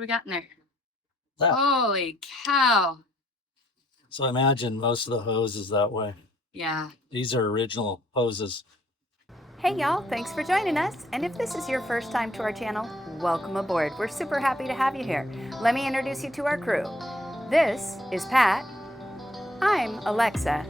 do we got in there? That. Holy cow. So imagine most of the hoses that way. Yeah. These are original hoses. Hey y'all, thanks for joining us. And if this is your first time to our channel, welcome aboard. We're super happy to have you here. Let me introduce you to our crew. This is Pat. I'm Alexa.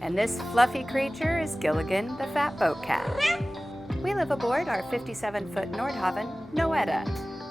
And this fluffy creature is Gilligan, the fat boat cat. We live aboard our 57-foot Nordhavn, Noeta,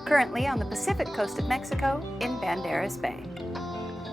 currently on the Pacific coast of Mexico in Banderas Bay.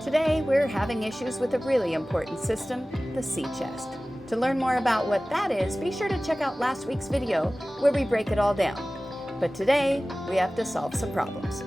Today, we're having issues with a really important system, the sea chest. To learn more about what that is, be sure to check out last week's video where we break it all down. But today, we have to solve some problems.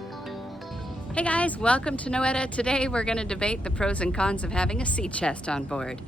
Hey guys, welcome to Noeta. Today we're going to debate the pros and cons of having a sea chest on board.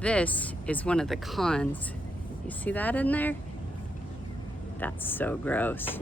This is one of the cons. You see that in there? That's so gross.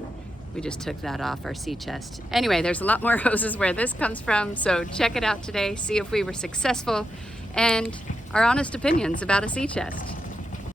We just took that off our sea chest. Anyway, there's a lot more hoses where this comes from, so check it out today, see if we were successful, and our honest opinions about a sea chest.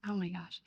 Oh my gosh.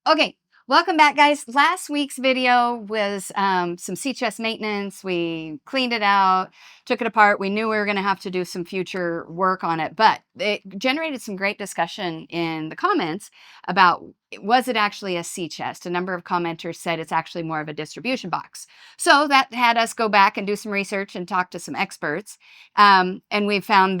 Okay, welcome back guys. Last week's video was some sea chest maintenance. We cleaned it out, took it apart. We knew we were gonna have to do some future work on it, but it generated some great discussion in the comments about, was it actually a sea chest? A number of commenters said it's actually more of a distribution box. So that had us go back and do some research and talk to some experts. And we found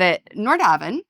that Nordhavn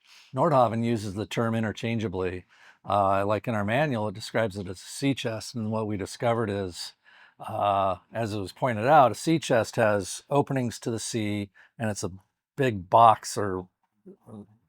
uses the term interchangeably. Like in our manual, it describes it as a sea chest. And what we discovered is, as it was pointed out, a sea chest has openings to the sea, and it's a big box or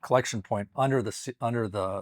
collection point under the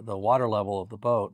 water level of the boat.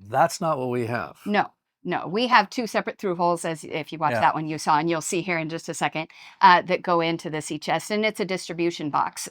That's not what we have. No, we have two separate through holes, as if you watch that one you saw, and you'll see here in just a second, that go into the sea chest, and it's a distribution box.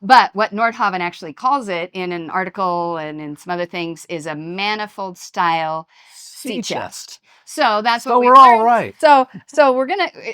But what Nordhavn actually calls it in an article and in some other things is a manifold style sea chest. So that's what we're all right. So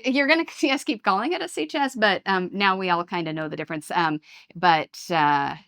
you're gonna see us keep calling it a sea chest, but now we all kind of know the difference. But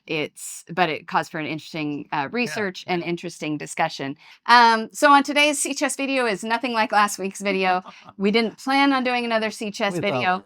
it caused for an interesting research and interesting discussion. So on today's sea chest video is nothing like last week's video. We didn't plan on doing another sea chest video,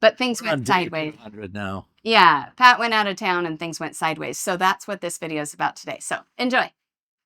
but things went sideways. Now. Yeah, Pat went out of town and things went sideways. So that's what this video is about today. So enjoy.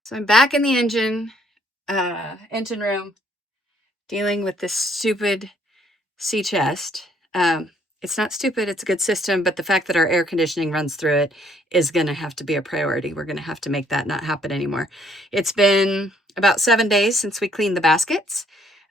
So I'm back in the engine room dealing with this stupid sea chest. It's not stupid, it's a good system, but the fact that our air conditioning runs through it is going to have to be a priority. We're going to have to make that not happen anymore. It's been about 7 days since we cleaned the baskets.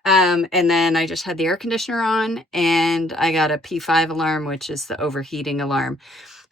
And then I just had the air conditioner on, and I got a P5 alarm, which is the overheating alarm.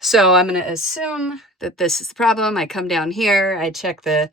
So I'm going to assume that this is the problem. I come down here, I check the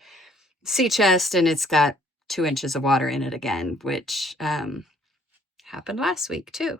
sea chest, and it's got 2 inches of water in it again, which happened last week too.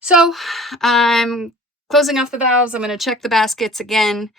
So I'm closing off the valves. I'm going to check the baskets again.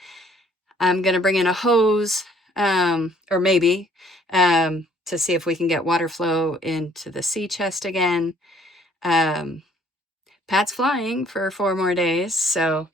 I'm going to bring in a hose, or maybe, to see if we can get water flow into the sea chest again. Pat's flying for 4 more days, so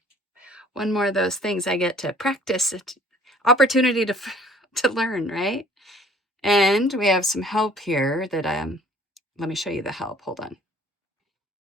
one more of those things I get to practice, opportunity to learn, right? And we have some help here that let me show you the help. Hold on.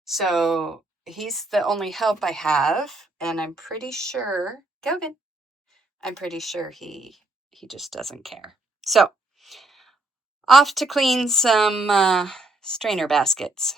So he's the only help I have, and I'm pretty sure, Gilligan, I'm pretty sure he just doesn't care. So off to clean some strainer baskets.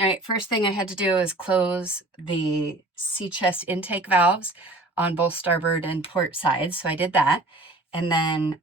All right, first thing I had to do is close the sea chest intake valves on both starboard and port sides. So I did that. And then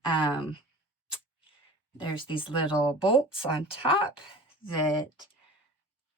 there's these little bolts on top that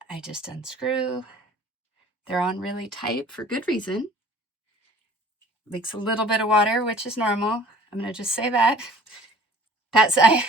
I just unscrew. They're on really tight for good reason. Leaks a little bit of water, which is normal. I'm going to just say that. I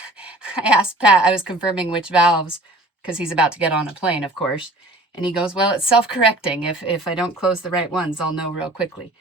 asked Pat, I was confirming which valves, because he's about to get on a plane, of course. And he goes, well, it's self-correcting. If I don't close the right ones, I'll know real quickly.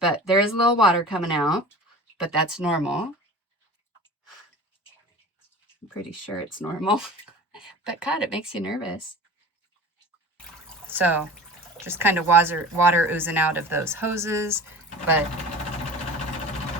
But there is a little water coming out, but that's normal. I'm pretty sure it's normal. But God, it makes you nervous. So just kind of water oozing out of those hoses, but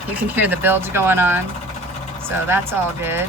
you can hear the bilge going on. So that's all good.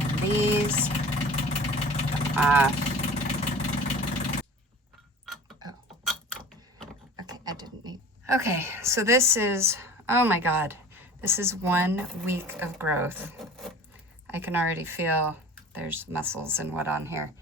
And these come off. Okay, so this is, oh my God, this is 1 week of growth. I can already feel there's mussels and what on here.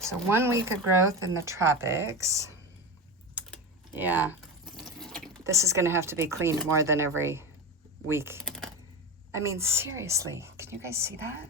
So 1 week of growth in the tropics. Yeah, this is gonna have to be cleaned more than every week. I mean, seriously, can you guys see that?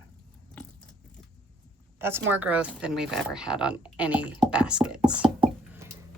That's more growth than we've ever had on any baskets.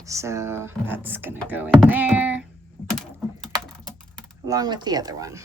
So that's gonna go in there, along with the other one.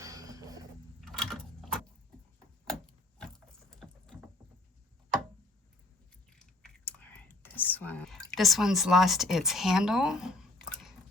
This one's lost its handle.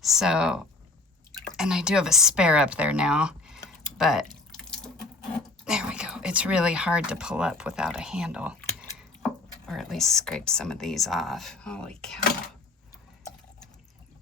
So, and I do have a spare up there now, but there we go. It's really hard to pull up without a handle, or at least scrape some of these off. Holy cow.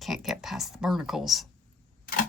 Can't get past the barnacles. All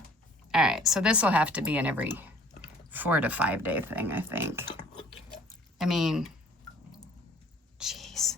right, so this will have to be an every 4 to 5 day thing, I think. I mean, jeez.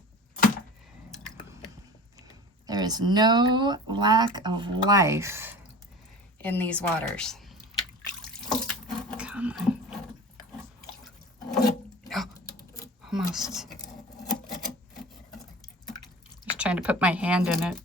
There is no lack of life in these waters. Come on. Oh, almost. Just trying to put my hand in it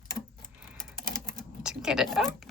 to get it up.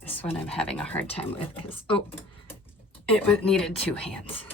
This one I'm having a hard time with because, oh, it needed 2 hands.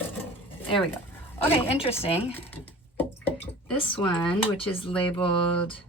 There we go. Okay, interesting. This one, which is labeled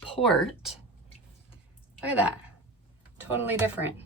port, look at that, totally different.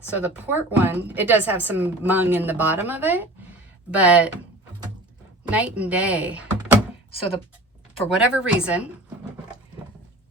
So the port one, it does have some mung in the bottom of it, but night and day. So for whatever reason,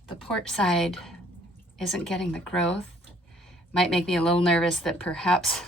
the port side isn't getting the growth. Might make me a little nervous that perhaps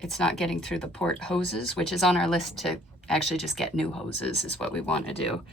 it's not getting through the port hoses, which is on our list to actually just get new hoses is what we want to do.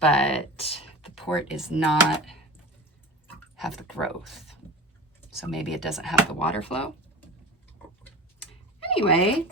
But the port is not have the growth. So maybe it doesn't have the water flow. Anyway,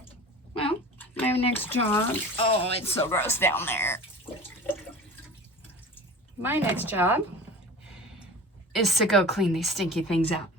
well, my next job, oh, it's so gross down there. My next job is to go clean these stinky things out.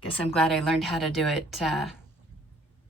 Guess I'm glad I learned how to do it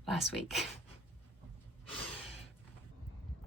last week.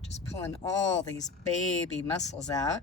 Just pulling all these baby mussels out.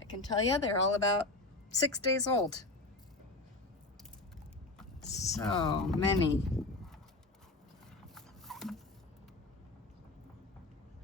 I can tell you they're all about 6 days old. So many.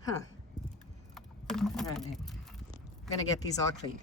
Huh. All right. I'm gonna get these all clean.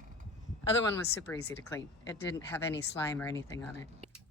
Other one was super easy to clean. It didn't have any slime or anything on it.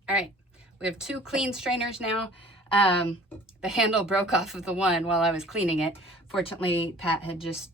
All right, we have 2 clean strainers now. The handle broke off of the one while I was cleaning it. Fortunately, Pat had just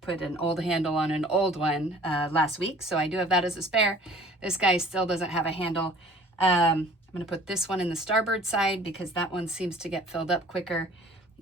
put an old handle on an old one last week, so I do have that as a spare. This guy still doesn't have a handle. I'm gonna put this one in the starboard side because that one seems to get filled up quicker,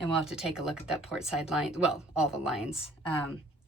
and we'll have to take a look at that port side line, well, all the lines.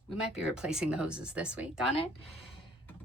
We might be replacing the hoses this week on it,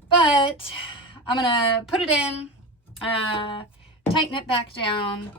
but I'm gonna put it in, tighten it back down.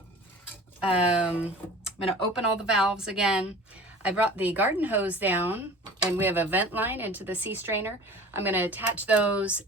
I'm gonna open all the valves again. I brought the garden hose down and we have a vent line into the sea strainer. I'm gonna attach those,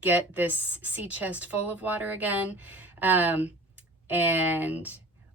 get this sea chest full of water again, and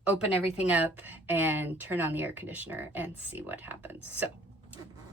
open everything up and turn on the air conditioner and see what happens. So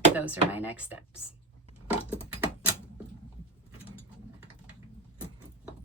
those are my next steps.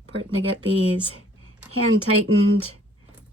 Important to get these hand tightened,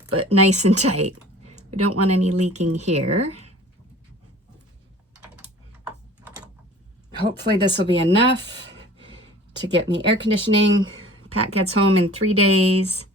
but nice and tight. We don't want any leaking here. Hopefully this will be enough to get me air conditioning. Pat gets home in 3 days,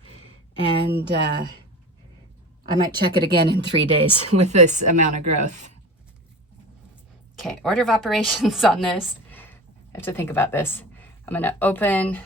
and I might check it again in 3 days with this amount of growth. Okay, order of operations on this. I have to think about this. I'm gonna open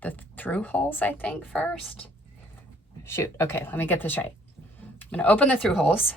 the through holes, I think, first. Shoot, okay, let me get this right. I'm gonna open the through holes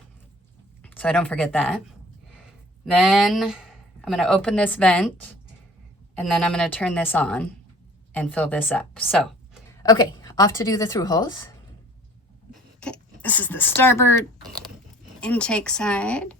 so I don't forget that. Then I'm gonna open this vent, and then I'm gonna turn this on and fill this up. So, okay, off to do the through holes. Okay, this is the starboard intake side.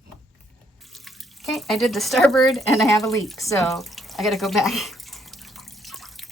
Okay, I did the starboard and I have a leak, so I gotta go back.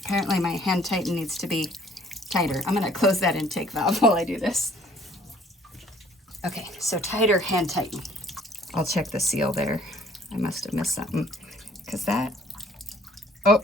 Apparently my hand tighten needs to be tighter. I'm gonna close that intake valve while I do this. Okay, so tighter hand tighten. I'll check the seal there. I must have missed something, because that, oh,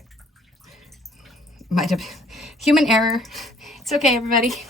might have been human error. It's okay, everybody.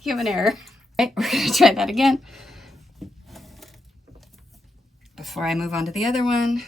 Human error. Okay, we're gonna try that again. Before I move on to the other one,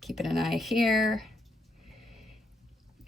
keeping an eye here.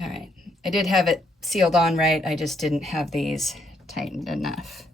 All right, I did have it sealed on right. I just didn't have these tightened enough.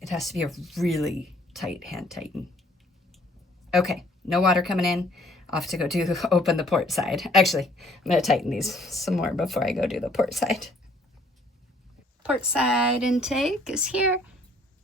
It has to be a really tight hand tighten. Okay, no water coming in. Off to go open the port side. Actually, I'm gonna tighten these some more before I go do the port side. Port side intake is here.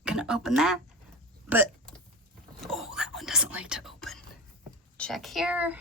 Gonna open that, but oh, that one doesn't like to open. Check here.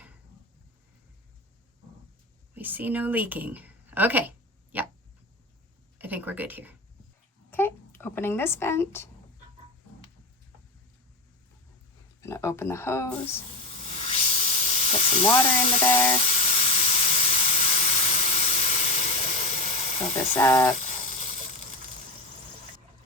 We see no leaking. Okay, yeah, I think we're good here. Okay, opening this vent. I'm gonna open the hose. Get some water into there. Fill this up.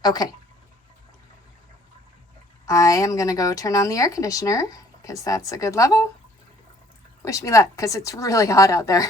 Okay. I am gonna go turn on the air conditioner because that's a good level. Wish me luck because it's really hot out there.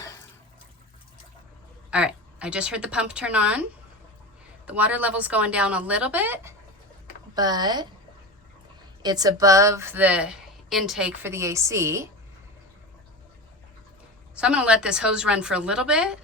All right, I just heard the pump turn on. The water level's going down a little bit, but it's above the intake for the AC. So I'm gonna let this hose run for a little bit,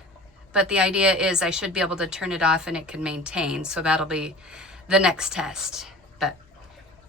but the idea is I should be able to turn it off and it can maintain. So that'll be the next test. But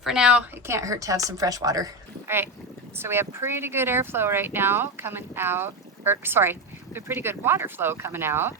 for now, it can't hurt to have some fresh water. All right, so we have pretty good airflow right now coming out, or sorry, we have pretty good water flow coming out.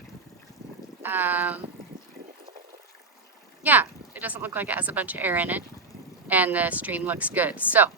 Yeah, it doesn't look like it has a bunch of air in it, and the stream looks good. So,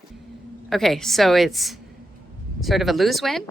okay, so it's sort of a lose win.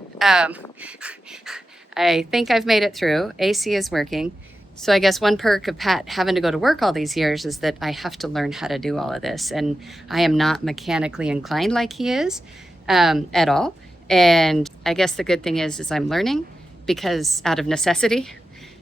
I think I've made it through. AC is working. So I guess one perk of Pat having to go to work all these years is that I have to learn how to do all of this. And I am not mechanically inclined like he is at all. And I guess the good thing is I'm learning because out of necessity,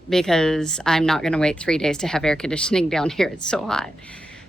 because I'm not going to wait 3 days to have air conditioning down here. It's so hot.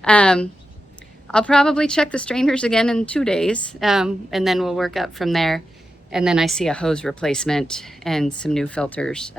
I'll probably check the strainers again in 2 days, and then we'll work up from there. And then I see a hose replacement and some new filters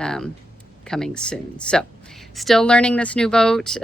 coming soon. So still learning this new boat.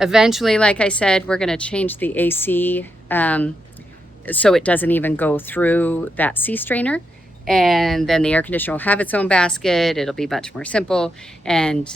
Eventually, like I said, we're going to change the AC so it doesn't even go through that sea strainer. And then the air conditioner will have its own basket. It'll be much more simple. And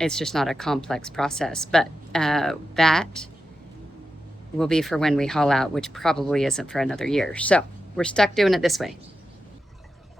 it's just not a complex process. But that will be for when we haul out, which probably isn't for another year. So we're stuck doing it this way.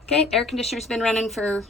Okay, air conditioner's been running for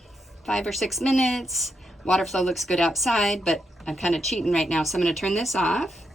5 or 6 minutes. Water flow looks good outside, but I'm kind of cheating right now. So I'm gonna turn this off.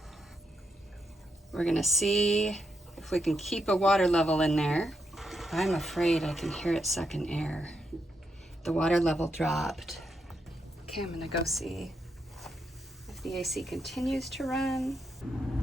We're gonna see if we can keep a water level in there. I'm afraid I can hear it sucking air. The water level dropped. Okay, I'm gonna go see if the AC continues to run.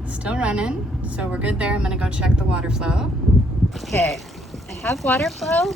Still running, so we're good there. I'm gonna go check the water flow. Okay, I have water flow.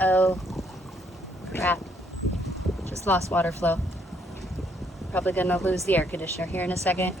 Oh, crap. Just lost water flow. Probably gonna lose the air conditioner here in a second.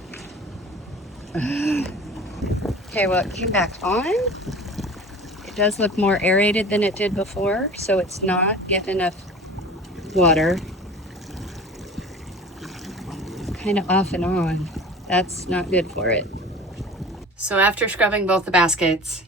Okay, well, it came back on. It does look more aerated than it did before, so it's not getting enough water. It's kind of off and on. That's not good for it. So after scrubbing both the baskets,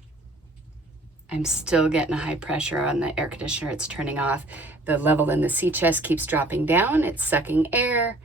I'm still getting a high pressure on the air conditioner. It's turning off. The level in the sea chest keeps dropping down. It's sucking air,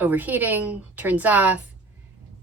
overheating, turns off.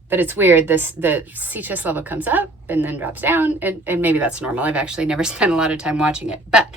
But it's weird, the sea chest level comes up and then drops down, and maybe that's normal. I've actually never spent a lot of time watching it. But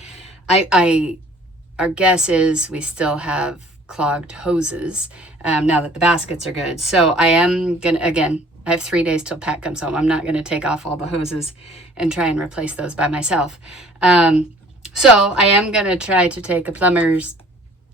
our guess is we still have clogged hoses now that the baskets are good. So I am gonna, again, I have 3 days till Pat comes home. I'm not gonna take off all the hoses and try and replace those by myself. So I am gonna try to take a plumber's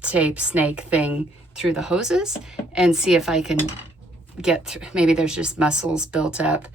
tape snake thing through the hoses and see if I can get through. Maybe there's just muscles built up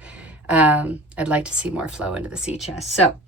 I'd like to see more flow into the sea chest. So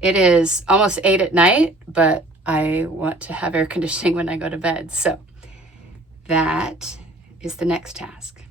it is almost 8 at night, but I want to have air conditioning when I go to bed. So that is the next task.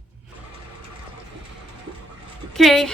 Okay,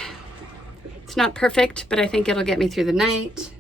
it's not perfect, but I think it'll get me through the night.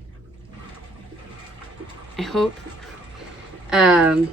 I hope. And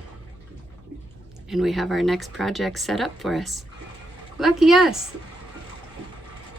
we have our next project set up for us. Lucky us.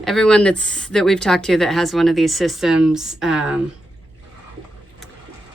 Everyone that we've talked to that has one of these systems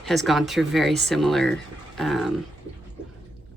has gone through very similar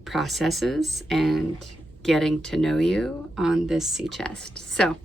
processes and getting to know you on this sea chest. So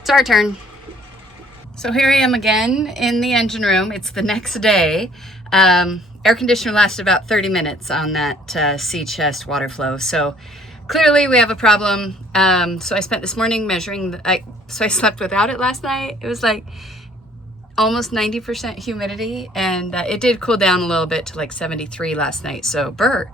it's our turn. So here I am again in the engine room. It's the next day. Air conditioner lasted about 30 minutes on that sea chest water flow. So clearly we have a problem. So I spent this morning measuring, so I slept without it last night. It was like almost 90% humidity, and it did cool down a little bit to like 73 last night, so burr.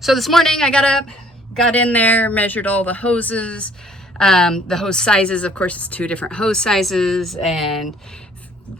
So this morning I got up, got in there, measured all the hoses, the hose sizes. Of course, it's 2 different hose sizes, and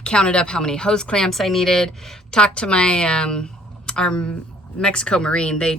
counted up how many hose clamps I needed. Talked to my our Mexico Marine. They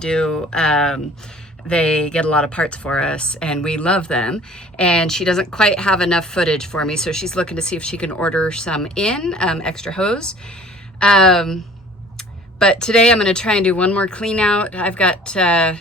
get a lot of parts for us, and we love them. And she doesn't quite have enough footage for me, so she's looking to see if she can order some extra hose. But today I'm going to try and do one more clean out. I've got, I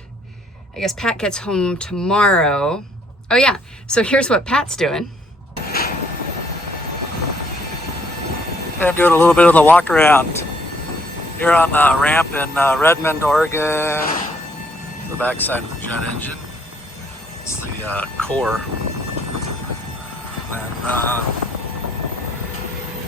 guess Pat gets home tomorrow. Oh yeah, so here's what Pat's doing. I'm doing a little bit of the walk around here on the ramp in Redmond, Oregon. The back side of the jet engine. It's the core. And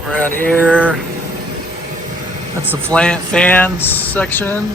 around here, that's the fans section.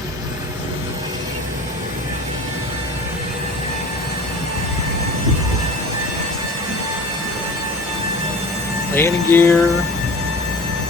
Landing gear,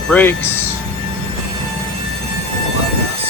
brakes, all that mess.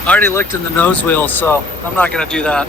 I already looked in the nose wheel, so I'm not going to do that.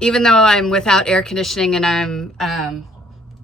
Even though I'm without air conditioning and I'm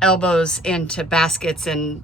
elbows into baskets and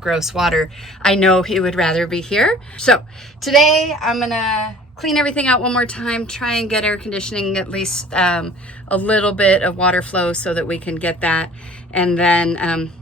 gross water, I know he would rather be here. So today I'm gonna clean everything out one more time, try and get air conditioning, at least a little bit of water flow so that we can get that. And then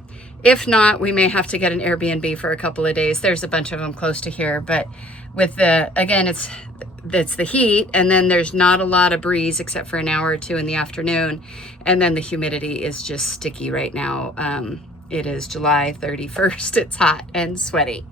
if not, we may have to get an Airbnb for a couple of days. There's a bunch of them close to here, but with again, it's the heat, and then there's not a lot of breeze except for an hour or 2 in the afternoon, and then the humidity is just sticky right now. It is July 31st. It's hot and sweaty.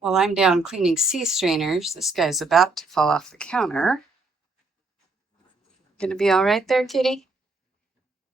While I'm down cleaning sea strainers, this guy's about to fall off the counter. Gonna be all right there, kitty?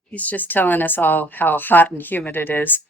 He's just telling us all how hot and humid it is.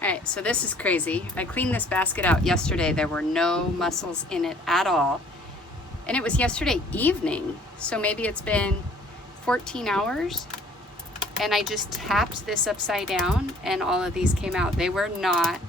All right, so this is crazy. I cleaned this basket out yesterday. There were no mussels in it at all. And it was yesterday evening, so maybe it's been 14 hours. And I just tapped this upside down and all of these came out. They were not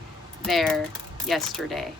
there yesterday.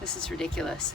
This is ridiculous.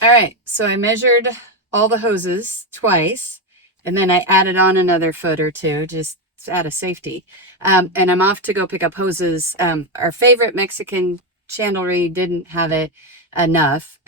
All right, so I measured all the hoses twice, and then I added on another foot or 2, just out of safety. And I'm off to go pick up hoses. Our favorite Mexican chandlery didn't have it enough.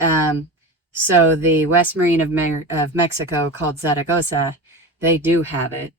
So the West Marine of Mexico, called Zaragoza, they do have it.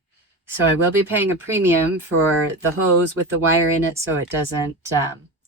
So I will be paying a premium for the hose with the wire in it so it doesn't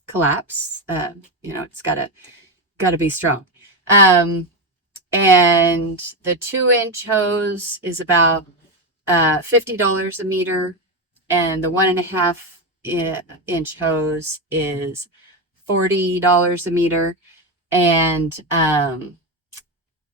collapse. You know, it's gotta be strong. And the 2-inch hose is about $50 a meter, and the 1.5-inch hose is $40 a meter. And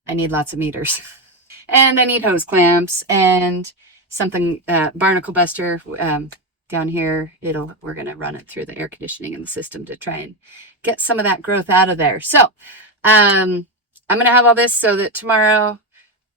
I need lots of meters. And I need hose clamps and something, barnacle buster down here. We're going to run it through the air conditioning in the system to try and get some of that growth out of there. So I'm going to have all this so that tomorrow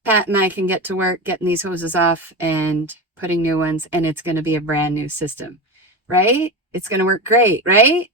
Pat and I can get to work getting these hoses off and putting new ones, and it's going to be a brand new system, right? It's going to work great, right?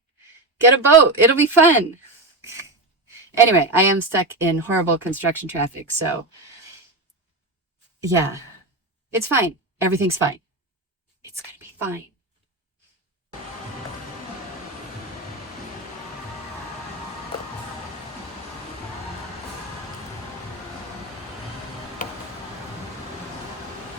Get a boat. It'll be fun. Anyway, I am stuck in horrible construction traffic, so yeah, it's fine. Everything's fine. It's going to be fine.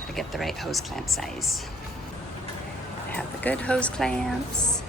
Gotta get the right hose clamp size. I have the good hose clamps.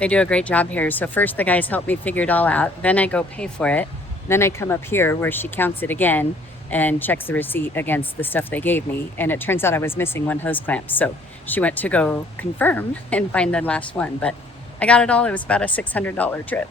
They do a great job here. So first the guys help me figure it all out. Then I go pay for it. Then I come up here where she counts it again and checks the receipt against the stuff they gave me. And it turns out I was missing one hose clamp. So she went to go confirm and find the last one. But I got it all. It was about a $600 trip.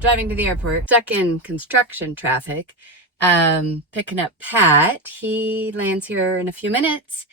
Driving to the airport, stuck in construction traffic, picking up Pat. He lands here in a few minutes.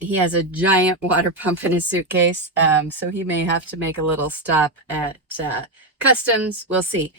He has a giant water pump in his suitcase, so he may have to make a little stop at customs. We'll see.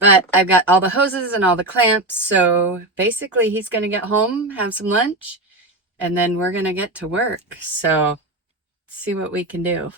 But I've got all the hoses and all the clamps, so basically he's going to get home, have some lunch, and then we're going to get to work. So see what we can do.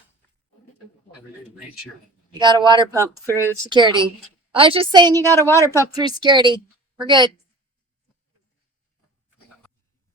You got a water pump through security. I was just saying you got a water pump through security. We're good.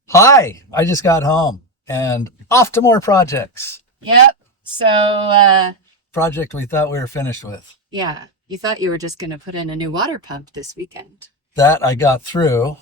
Hi, I just got home and off to more projects. Yep. So, Project we thought we were finished with. yeah, you thought you were just going to put in a new water pump this weekend. That I got through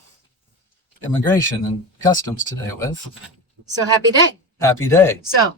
immigration and customs today with. So happy day. Happy day. So,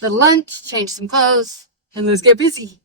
the lunch, change some clothes, and let's get busy.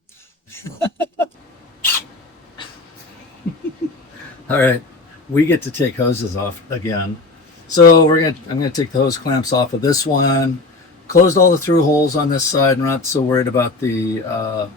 All right, we get to take hoses off again. So I'm gonna take the hose clamps off of this one. Closed all the through holes on this side. I'm not so worried about the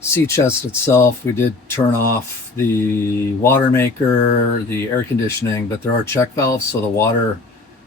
sea chest itself. We did turn off the water maker, the air conditioning, but there are check valves, so the water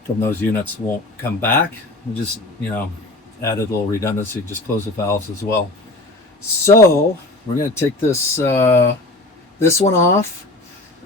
from those units won't come back. We just, added a little redundancy, just close the valves as well. So we're gonna take this one off.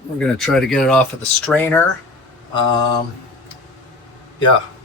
We're gonna try to get it off of the strainer. Yeah,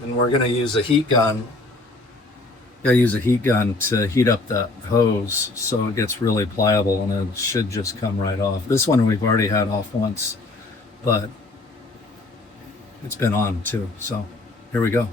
and we're gonna use a heat gun. Gotta use a heat gun to heat up that hose so it gets really pliable, and it should just come right off. This one we've already had off once, but it's been on too. So here we go.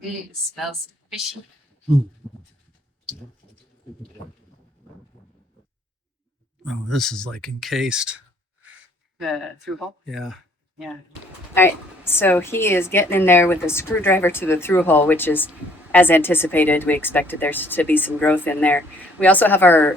It smells fishy. Oh, this is like encased. The through hole? Yeah. Yeah. All right. So he is getting in there with a screwdriver to the through hole, which is as anticipated. We expected there to be some growth in there. We also have our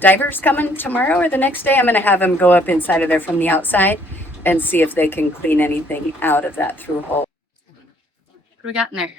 divers coming tomorrow or the next day. I'm going to have them go up inside of there from the outside and see if they can clean anything out of that through hole. What do we got in there?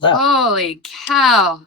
That. Holy cow.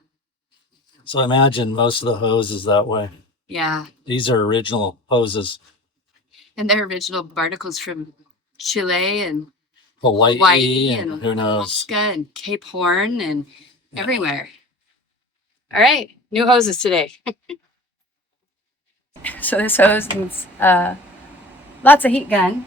So imagine most of the hoses that way. Yeah. These are original hoses. And they're original barnacles from Chile and Hawaii and who knows. Alaska and Cape Horn and everywhere. All right, new hoses today. So this hose needs lots of heat gun,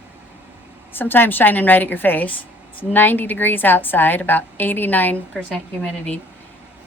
sometimes shining right at your face. It's 90 degrees outside, about 89% humidity.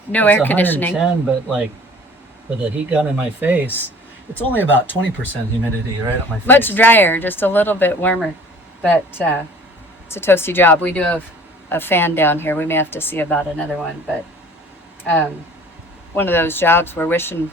No air conditioning. 110, but like with a heat gun in my face, it's only about 20% humidity right at my face. Much drier, just a little bit warmer. But it's a toasty job. We do have a fan down here. We may have to see about another one. But one of those jobs we're wishing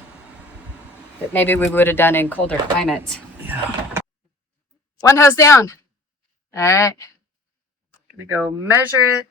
that maybe we would have done in colder climates. Yeah. One hose down. All right. Gonna go measure it.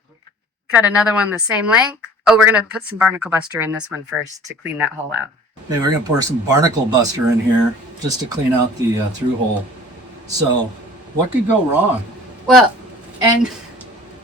Cut another one the same length. Oh, we're gonna put some barnacle buster in this one first to clean that hole out. Okay, we're gonna pour some barnacle buster in here just to clean out the through hole. So, what could go wrong? Well, and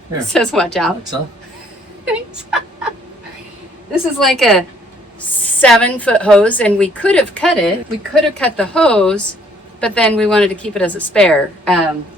Here, it says watch out. Alexa. This is like a 7-foot hose, and we could have cut it. We could have cut the hose, but then we wanted to keep it as a spare.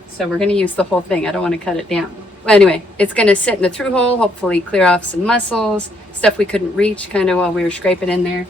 So we're going to use the whole thing. I don't want to cut it down. Well, anyway, it's going to sit in the through hole, hopefully clear off some mussels, stuff we couldn't reach kind of while we were scraping in there.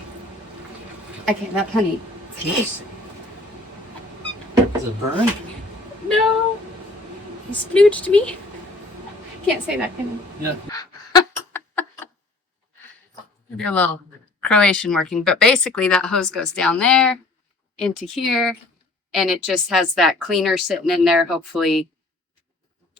I can't, that honey. Is it burning? No. He splooged me. Can't say that, can I? Yeah. Maybe a little Croatian working, but basically that hose goes down there into here, and it just has that cleaner sitting in there, hopefully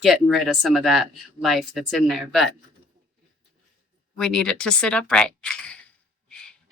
getting rid of some of that life that's in there, but we need it to sit upright.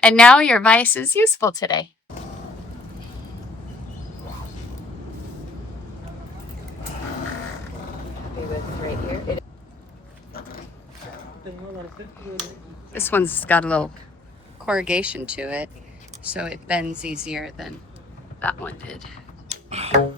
And now your vise is useful today. This one's got a little corrugation to it, so it bends easier than that one did. All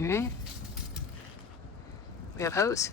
right. We have hose.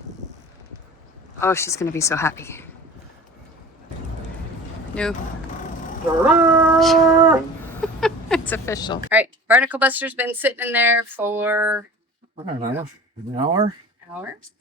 Oh, she's gonna be so happy. No. It's official. All right, barnacle buster's been sitting in there for I don't know, an hour. hours.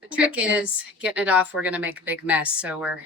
The trick is getting it off. We're gonna make a big mess, so we're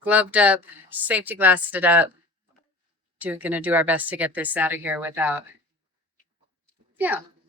gloved up, safety glassed it up. Gonna do our best to get this out of here without,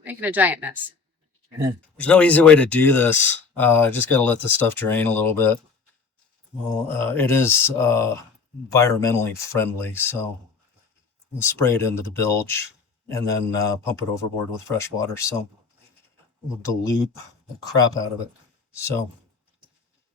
making a giant mess. There's no easy way to do this. Just got to let the stuff drain a little bit. Well, it is environmentally friendly, so we'll spray it into the bilge and then pump it overboard with fresh water. So we'll dilute the crap out of it. So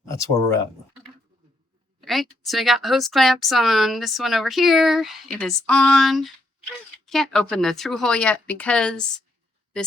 that's where we're at. All right, so we got hose clamps on this one over here. It is on. Can't open the through hole yet because we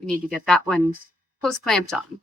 need to get that one hose clamped on.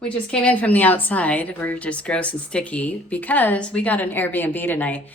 We just came in from the outside. We're just gross and sticky because we got an Airbnb tonight.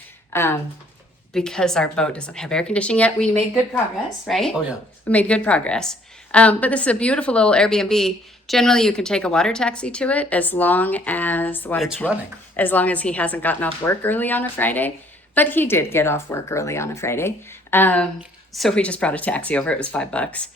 Because our boat doesn't have air conditioning yet, we made good progress, right? Oh, yeah. We made good progress. But this is a beautiful little Airbnb. Generally, you can take a water taxi to it as long as the water. It's running. As long as he hasn't gotten off work early on a Friday. But he did get off work early on a Friday. So we just brought a taxi over. It was $5.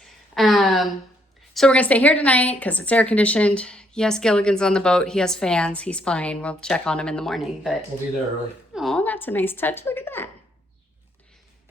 So we're going to stay here tonight because it's air conditioned. Yes, Gilligan's on the boat. He has fans. He's fine. We'll check on him in the morning. But We'll be there early. oh, that's a nice touch. Look at that.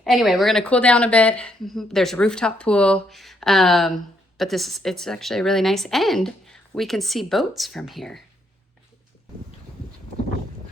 Anyway, we're going to cool down a bit. There's a rooftop pool. But it's actually really nice. And we can see boats from here.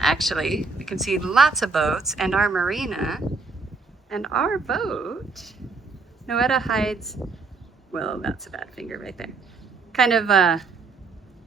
Actually, we can see lots of boats and our marina. And our boat, Noeta hides, well, that's a bad finger right there. Kind of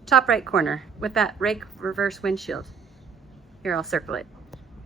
top right corner with that rake reverse windshield. Here, I'll circle it.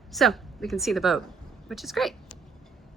So we can see the boat, which is great.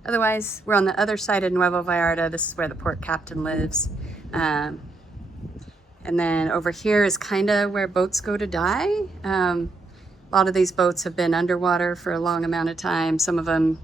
Otherwise, we're on the other side of Nuevo Vallarta. This is where the port captain lives. And then over here is kind of where boats go to die. A lot of these boats have been underwater for a long amount of time. Some of them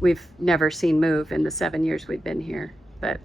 we've never seen move in the 7 years we've been here. But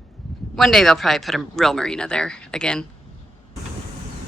one day they'll probably put a real marina there again.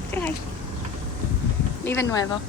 Say hi. Viva Nuevo.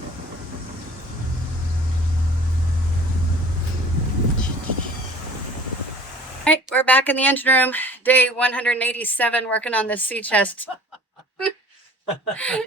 All right, we're back in the engine room. Day 187, working on this sea chest.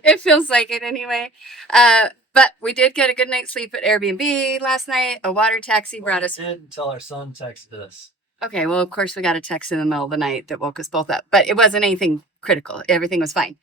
It feels like it anyway. But we did get a good night's sleep at Airbnb last night. A water taxi brought us. We did until our son texted us. Okay, well, of course, we got a text in the middle of the night that woke us both up. But it wasn't anything critical. Everything was fine.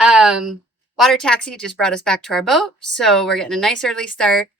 Water taxi just brought us back to our boat. So we're getting a nice early start.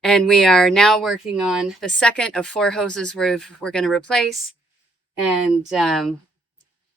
And we are now working on the second of 4 hoses we're going to replace. And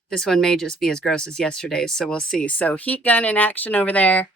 this one may just be as gross as yesterday's, so we'll see. So heat gun in action over there.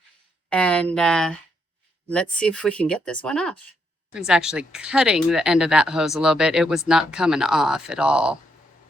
And let's see if we can get this one off. I was actually cutting the end of that hose a little bit. It was not coming off at all.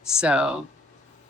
So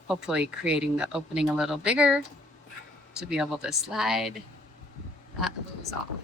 hopefully creating the opening a little bigger to be able to slide that hose off.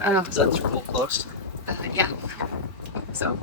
Is that through hole closed? Yeah. So.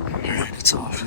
Alright, it's off.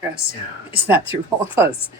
Gross. Is that through hole close?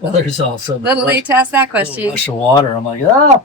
Well, there's also Little late to ask that little question. rush of water. I'm like, ah!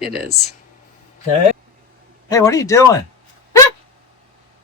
It is. Okay. Hey, what are you doing?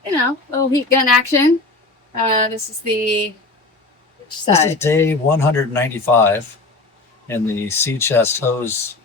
You know, little heat gun action. This is the which This side? is day 195 in the sea chest hose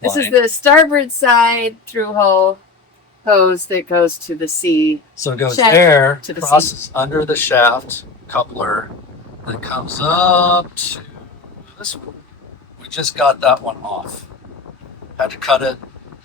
This line. is the starboard side through hole hose that goes to the sea. So it goes shaft air, to the crosses under the shaft coupler, then comes up to this one. We just got that one off. Had to cut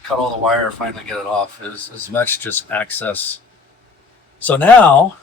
all the wire, finally get it off. It was as much just access. So now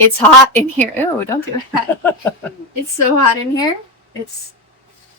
It's hot in here. Oh, don't do that. It's so hot in here. That's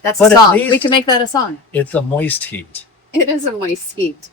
a But at song. We least- can make that a song. it's a moist heat. It is a moist heat.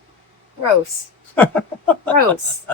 Gross. Gross.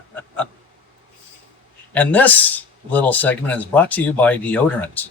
And this little segment is brought to you by deodorant.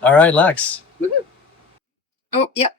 All right, Lex. Oh, yep.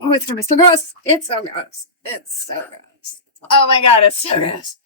Oh, it's gonna be so gross. It's so gross. It's so gross. Oh my god, it's so gross.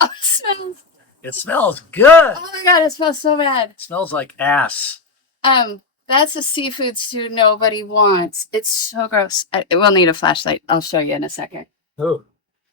Oh, it smells. It smells good. Oh my god, it smells so bad. It smells like ass. That's a seafood stew nobody wants. It's so gross. We'll need a flashlight. I'll show you in a second. Ooh.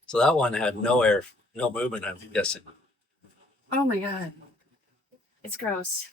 So that one had no air, no movement, I'm guessing. Oh my god. It's gross.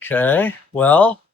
Okay, well,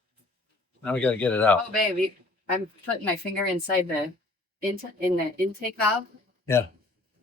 now we got to get it out. Oh baby, I'm putting my finger inside the in the intake valve. Yeah.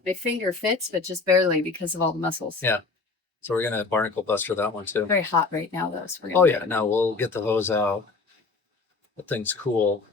My finger fits, but just barely because of all the muscles. Yeah. So we're going to barnacle buster that one too. Very hot right now though, so we're gonna Oh do yeah, it. now we'll get the hose out. That thing's cool.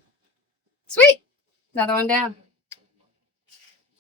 Sweet. Another one down.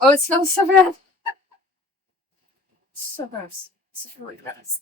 Oh, it smells so bad. So gross. It's really gross.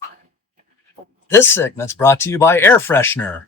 This segment's brought to you by air freshener.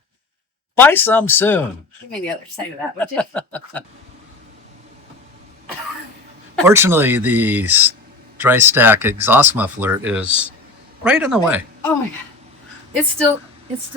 Buy some soon. Give me the other side of that, would you? Fortunately, the dry stack exhaust muffler is right in the way. Oh my god. It still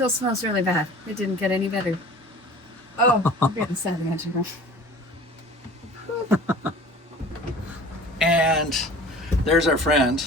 smells really bad. It didn't get any better. Oh, I'm getting sad of the And there's our friend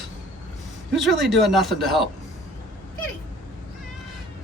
who's really doing nothing to help. Kitty.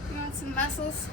You want some mussels?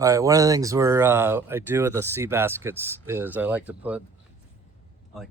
All right, one of the things I do with the sea baskets is I like to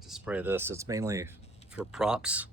spray this. It's mainly for props,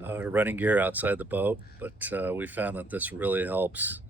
running gear outside the boat, but we found that this really helps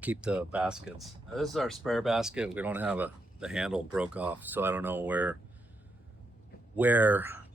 keep the baskets. Now, this is our spare basket. We don't have the handle broke off, so I don't know where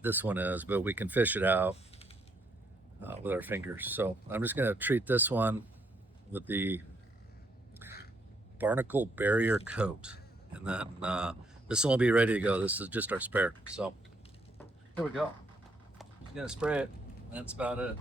this one is, but we can fish it out with our fingers. So I'm just going to treat this one with the barnacle barrier coat, and then this one will be ready to go. This is just our spare. So here we go. Just gonna spray it. That's about it.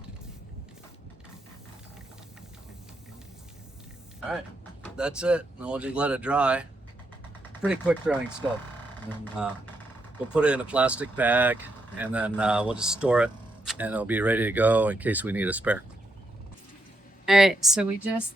All right, that's it. And we'll just let it dry. Pretty quick drying stuff. And then we'll put it in a plastic bag, and then we'll just store it, and it'll be ready to go in case we need a spare. All right, so we just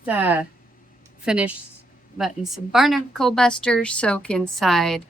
finished letting some barnacle busters soak inside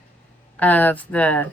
of the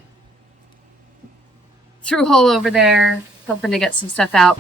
through hole over there, helping to get some stuff out.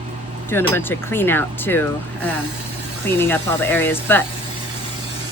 Doing a bunch of clean out too, cleaning up all the areas. But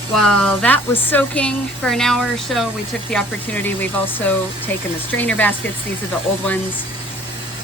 while that was soaking for an hour or so, we took the opportunity. We've also taken the strainer baskets. These are the old ones.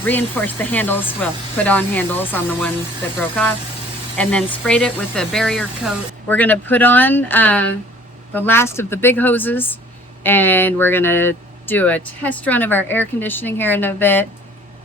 Reinforced the handles, well, put on handles on the one that broke off, and then sprayed it with a barrier coat. We're gonna put on the last of the big hoses, and we're gonna do a test run of our air conditioning here in a bit.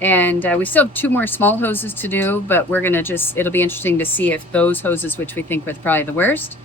And we still have 2 more small hoses to do, but we're gonna it'll be interesting to see if those hoses, which we think were probably the worst,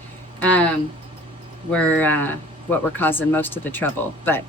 were what were causing most of the trouble. But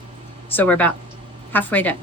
so we're about halfway done.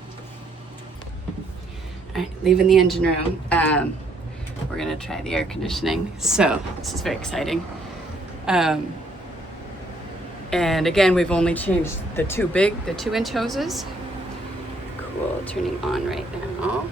All right, leaving the engine room. We're gonna try the air conditioning. So this is very exciting. And again, we've only changed the 2-inch hoses. Cool, turning on right now.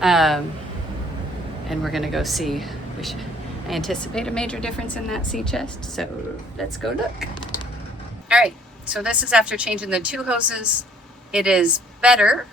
And we're gonna go see. I anticipate a major difference in that sea chest, so let's go look. All right, so this is after changing the 2 hoses. It is better,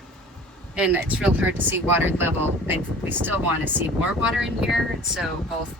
and it's real hard to see water level. We still want to see more water in here, so both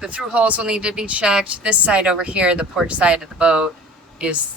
the through holes will need to be checked. This side over here, the port side of the boat, is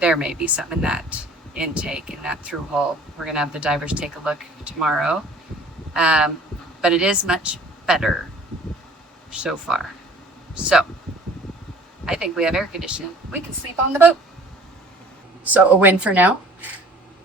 there may be some in that intake, in that through hole. We're gonna have the divers take a look tomorrow, but it is much better so far. So I think we have air conditioning. We can sleep on the boat. So a win for now.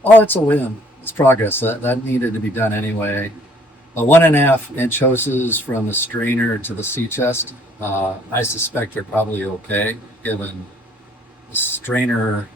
Oh, it's a win. It's progress. That needed to be done anyway. A 1.5 inch hoses from the strainer to the sea chest, I suspect are probably okay, given the strainer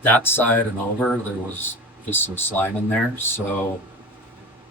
that side and over, there was just some slime in there. So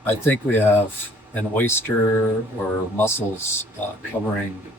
I think we have an oyster or mussels covering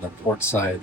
the port side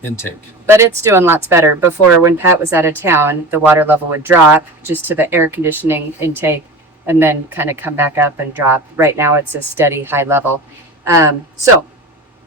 intake. But it's doing lots better. Before, when Pat was out of town, the water level would drop just to the air conditioning intake and then kind of come back up and drop. Right now it's a steady high level. So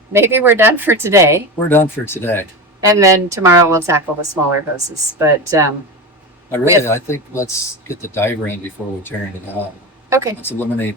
maybe we're done for today. We're done for today. And then tomorrow we'll tackle the smaller hoses. But I think let's get the diver in before we're tearing it out. Okay. Let's eliminate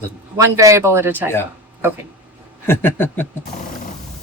the one variable at a time. Yeah. Okay.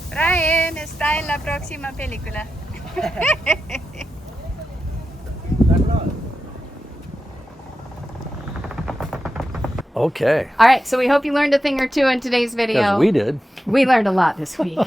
Brian está en la próxima película. Okay. All right, so we hope you learned a thing or two in today's video. Because we did. We learned a lot this week.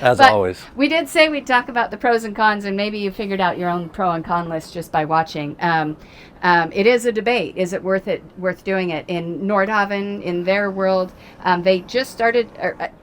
As But always. We did say we'd talk about the pros and cons, and maybe you figured out your own pro and con list just by watching. It is a debate. Is it worth doing it? In Nordhavn, in their world, they just started,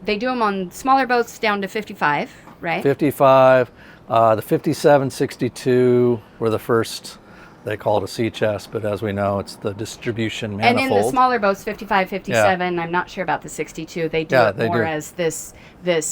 they do them on smaller boats down to 55, right? 55. The 57, 62 were the first. They call it a sea chest, but as we know, it's the distribution manifold. And in the smaller boats, 55, 57, I'm not sure about the 62. They do it more as this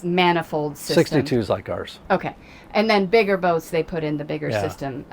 manifold system. 62 is like ours. Okay. And then bigger boats, they put in the bigger system.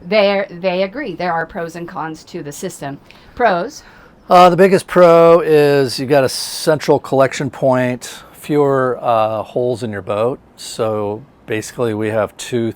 They agree. There are pros and cons to the system. Pros? The biggest pro is you got a central collection point, fewer holes in your boat. So basically we have two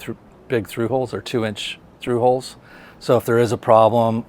big through holes, or 2-inch through holes. So if there is a problem,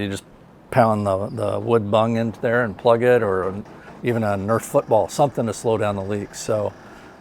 you just pound the wood bung into there and plug it, or even a Nerf football, something to slow down the leaks. So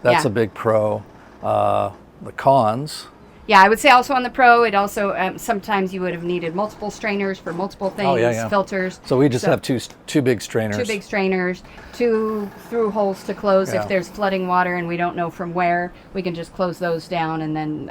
that's a big pro. The cons. Yeah, I would say also on the pro, it also sometimes you would have needed multiple strainers for multiple things, filters. So we just have two big strainers. 2 big strainers, 2 through holes to close. If there's flooding water and we don't know from where, we can just close those down and then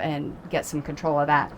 and get some control of that.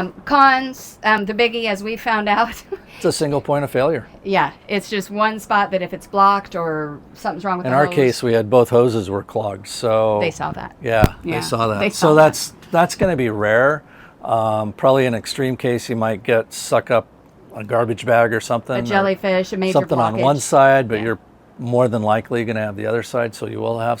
Cons, the biggie, as we found out. It's a single point of failure. Yeah, it's just one spot that if it's blocked or something's wrong with In the our hose, case, we had both hoses were clogged, so they saw that. Yeah, they saw that. So that's going to be rare. Probably in an extreme case, you might get suck up a garbage bag or something. A jellyfish, a major something blockage. On one side, but you're more than likely going to have the other side, so you will have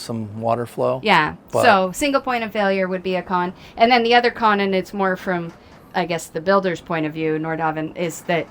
some water flow. Yeah, so single point of failure would be a con. And then the other con, and it's more from, I guess, the builder's point of view, Nordhavn, is that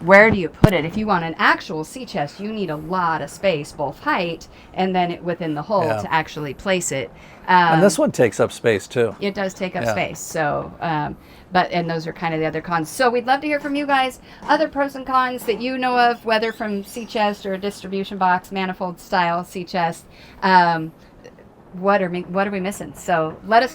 where do you put it? If you want an actual sea chest, you need a lot of space, both height and then within the hull to actually place it. And this one takes up space too. It does take up space. So, and those are kind of the other cons. So we'd love to hear from you guys. Other pros and cons that you know of, whether from sea chest or a distribution box, manifold style sea chest. What are we missing? So let us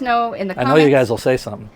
know in the comments. I know you guys will say something.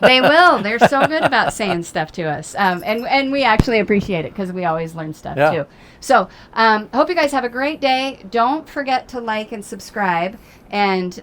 They will. They're so good about saying stuff to us. And we actually appreciate it because we always learn stuff too. So hope you guys have a great day. Don't forget to like and subscribe. And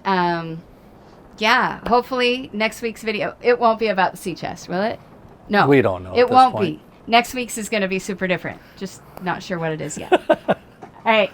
hopefully next week's video, it won't be about the sea chest, will it? No. We don't know. It won't be. Next week's is going to be super different. Just not sure what it is yet. All right.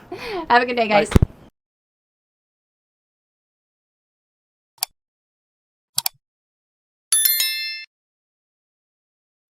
Have a good day, guys. Bye.